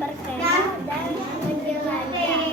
berkemah dan menjelajah.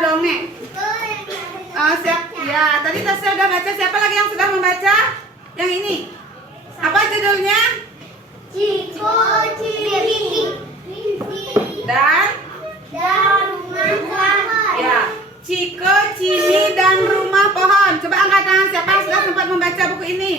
Dongeng. Siap ya. Tadi Tasya udah baca. Siapa lagi yang sudah membaca? Yang ini. Apa judulnya? Ciko Cimi Dan rumah pohon. ya, Ciko Cimi dan rumah pohon. Coba angkat tangan siapa yang sudah sempat membaca buku ini?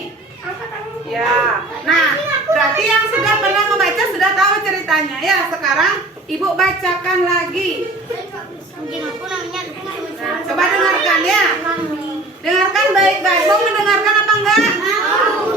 Ya. Nah, berarti yang sudah pernah membaca sudah tahu ceritanya ya. Sekarang Ibu bacakan lagi. Nah, coba dengarkan ya. Dengarkan baik-baik. Mau mendengarkan apa enggak?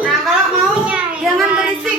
Nah, kalau mau jangan berisik.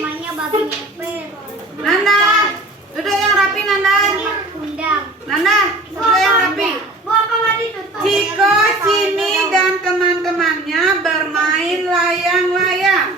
Nanda, duduk yang rapi Nanda. Nanda, duduk yang rapi. Ciko, Cimi dan teman-temannya bermain layang-layang.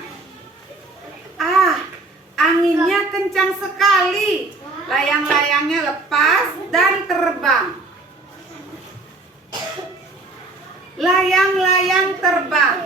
Anginnya kencang sekali. Layang-layangnya lepas dan terbang. Layang-layang terbang.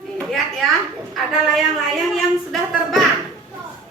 Nih, lihat ya, ada layang-layang yang sudah terbang.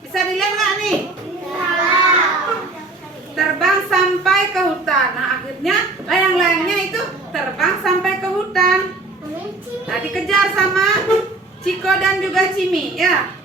Bisa dilihat nggak nih? Terbang sampai ke hutan. Nah, akhirnya layang-layangnya itu terbang sampai ke hutan. Nah, dikejar sama Ciko dan juga Cimi ya.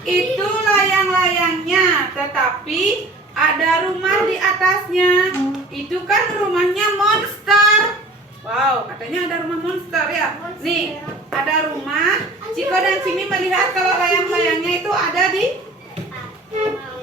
Itu layang-layangnya, tetapi ada rumah di atasnya. Itu kan rumahnya monster. Wow, katanya ada rumah monster ya. Nih, ada rumah. Ciko dan Cimi melihat kalau layang-layangnya itu ada di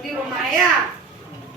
rumah ya.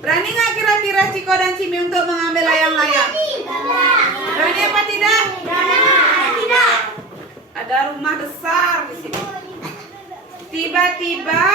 Berani nggak kira-kira Ciko dan Cimi untuk mengambil layang-layang? Berani apa tidak? Tidak. Ada rumah besar di sini. Tiba-tiba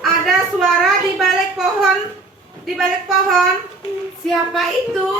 ada suara di balik pohon. Di balik pohon. Siapa itu?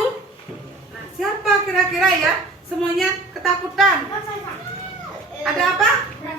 Nah, siapa kira-kira ya? Semuanya ketakutan. Ada apa?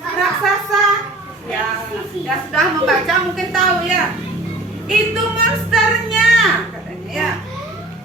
Raksasa. Ya, yang sudah membaca mungkin tahu ya. Itu monsternya, katanya ya.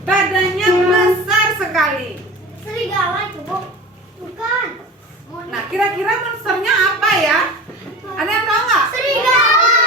Badannya besar sekali. Serigala itu, Bu. Bukan. Nah, kira-kira monsternya apa ya? Ada yang tahu nggak? Serigala.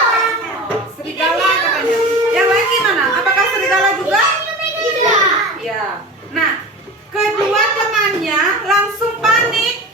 Serigala katanya. Yang lain gimana? Apakah serigala juga? Tidak. Ya. Nah, kedua temannya langsung panik.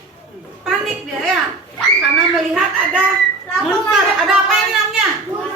Panik dia ya. Karena melihat ada monster. Ada apa ini namanya?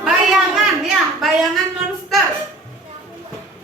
Bayangan ya. Bayangan monster.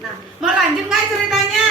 Nah, mau lanjut nggak ceritanya?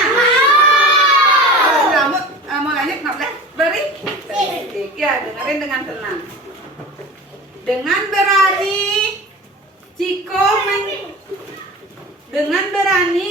Kalau sudah mau lanjut nggak boleh. Beri. Ya, dengerin dengan tenang. Dengan berani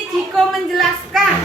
Ciko menjelaskan.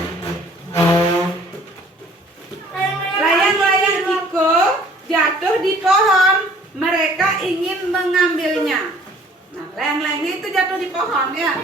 Layang-layang Ciko jatuh di pohon. Mereka ingin mengambilnya. Nah, layang-layangnya itu jatuh di pohon ya.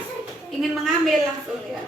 Ingin mengambil langsung ya.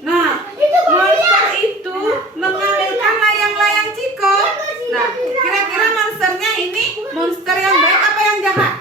Nah, monster itu mengambilkan layang-layang Ciko. Nah, kira-kira monsternya ini monster yang baik apa yang jahat?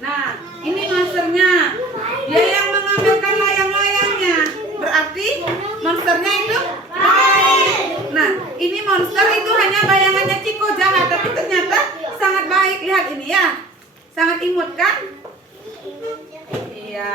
Nah, ini monsternya. Dia yang mengambilkan layang-layangnya. Berarti monsternya itu baik. Nah, ini monster itu hanya bayangannya Ciko jahat, tapi ternyata sangat baik. Lihat ini ya. Sangat imut kan? Iya.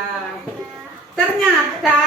Ternyata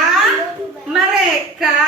mereka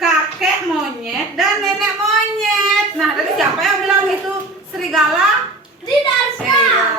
kakek monyet dan nenek monyet. Nah, tadi siapa yang bilang itu serigala? Tidak.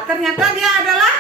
Ternyata dia adalah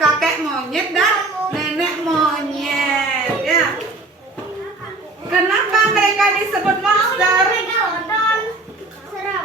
kakek monyet dan nenek monyet ya. Kenapa mereka disebut monster?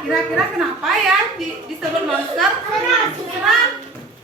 Kira-kira kenapa ya disebut monster? Seram.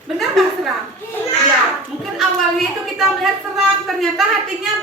Benar nggak seram? Ya, mungkin awalnya itu kita melihat seram, ternyata hatinya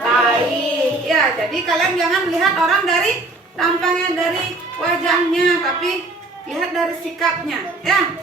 baik. Ya, jadi kalian jangan melihat orang dari tampangnya, dari wajahnya, tapi lihat dari sikapnya, ya.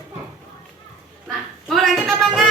Nah, mau lanjut apa enggak?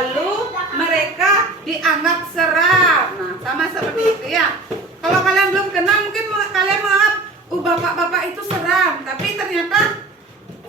lalu mereka dianggap seram. Nah, sama seperti itu ya. Kalau kalian belum kenal, mungkin kalian menganggap, bapak-bapak itu seram, tapi ternyata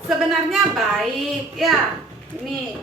sebenarnya baik ya. Ini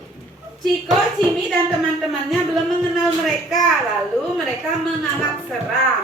Ciko, Cimi dan teman-temannya belum mengenal mereka, lalu mereka menganggap seram.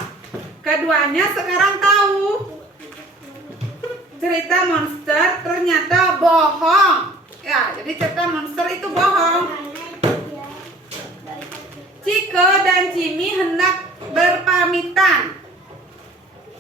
Keduanya sekarang tahu cerita monster ternyata bohong. Ya, jadi cerita monster itu bohong. Ciko dan Cimi hendak berpamitan.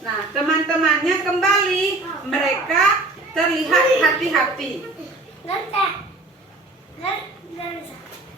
Nah, teman-temannya kembali. Mereka terlihat hati-hati.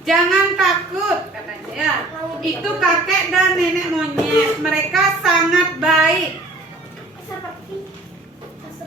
Jangan takut, katanya ya. Itu kakek dan nenek monyet. Mereka sangat baik.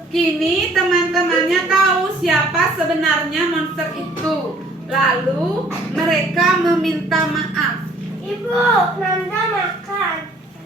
Kini teman-temannya tahu siapa sebenarnya monster itu. Lalu mereka meminta maaf. Ibu, Nanda makan.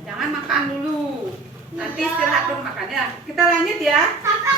Jangan makan dulu. Nanti istirahat dulu makan ya. Kita lanjut ya.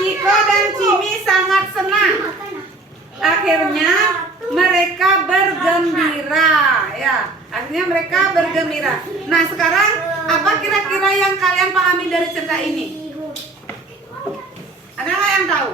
Ciko dan Cimi sangat senang. Akhirnya mereka bergembira ya. Akhirnya mereka bergembira. Nah, sekarang apa kira-kira yang kalian pahami dari cerita ini? Ada nggak yang tahu?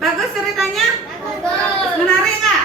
Bagus ceritanya? Menarik nggak?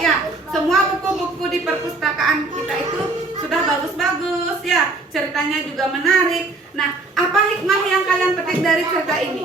Ya, semua buku-buku di perpustakaan kita itu sudah bagus-bagus ya. Ceritanya juga menarik. Nah, apa hikmah yang kalian petik dari cerita ini?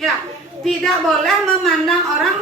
Ya, tidak boleh memandang orang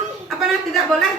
tidak boleh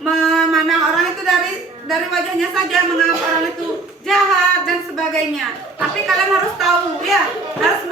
memandang orang itu dari wajahnya saja, menganggap orang itu jahat dan sebagainya. Tapi kalian harus tahu ya, harus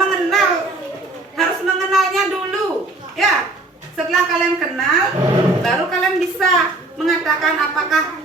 mengenalnya dulu ya. Setelah kalian kenal, baru kalian bisa mengatakan apakah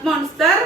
monster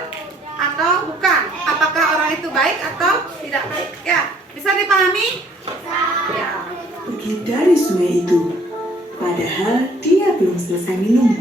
atau bukan, apakah orang itu baik atau tidak baik ya. Bisa dipahami? Ya. Pergi dari sungai itu, padahal dia belum selesai minum.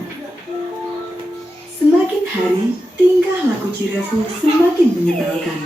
Semakin hari, tingkah laku Jirafu semakin menyebalkan.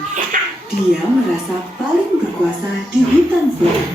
Dia merasa paling berkuasa di hutan Furan.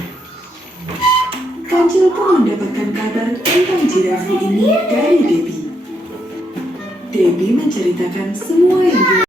Kancil pun mendapatkan kabar tentang Jirafu ini dari Debbie. Debbie menceritakan semua yang